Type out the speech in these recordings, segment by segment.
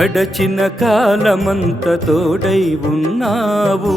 గడచిన కాలమంత తోడై ఉన్నావు,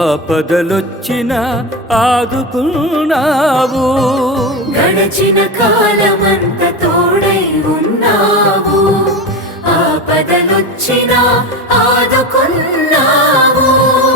ఆపదలొచ్చిన ఆదుకున్నావు. గడచిన కాలమంత తోడై ఉన్నావు, ఆపదలొచ్చిన ఆదుకున్నావు.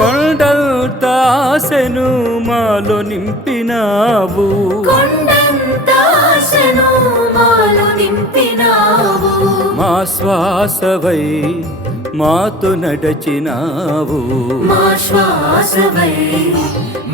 కొండంత ఆశను మాలో నింపినావు, కొండంత ఆశను మాలో నింపినావు. మా శ్వాసవై మాతో నడచినావు, మా శ్వాసవై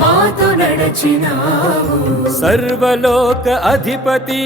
మాతో నడచినావు. సర్వలోక అధిపతి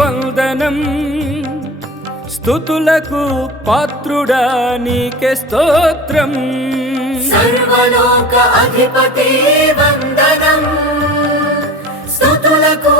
వందనం, స్తుతులకు పాత్రుడా నీకే స్తోత్రం. సర్వలోక అధిపతి వందనం, స్తుతులకు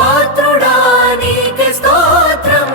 పాత్రుడా నీకే స్తోత్రం.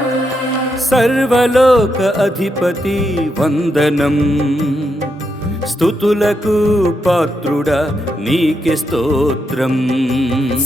సర్వలోక అధిపతి వందనం, స్తుతులకు పాత్రుడా నీకే స్తోత్రం.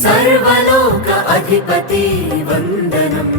సర్వలోక అధిపతి వందనం,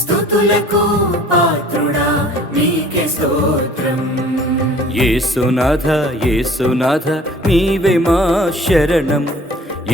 స్తుతులకు పాత్రుడా నీకే స్తోత్రం. యేసునాథ యేసునాథ నీవే మా శరణం,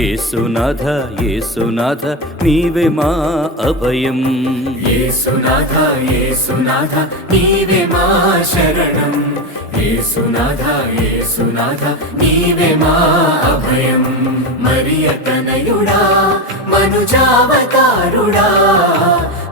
యేసునాథ యేసునాథ నీవే మా అభయం. యేసునాథ యేసునాథ నీవే మా శరణం, యేసునాథ యేసునాథ నీవే మా అభయం. మరియ తనయుడా మనుజావతారుడా,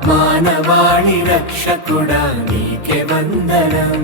మానవాళి రక్షకుడా నీకే వందనం.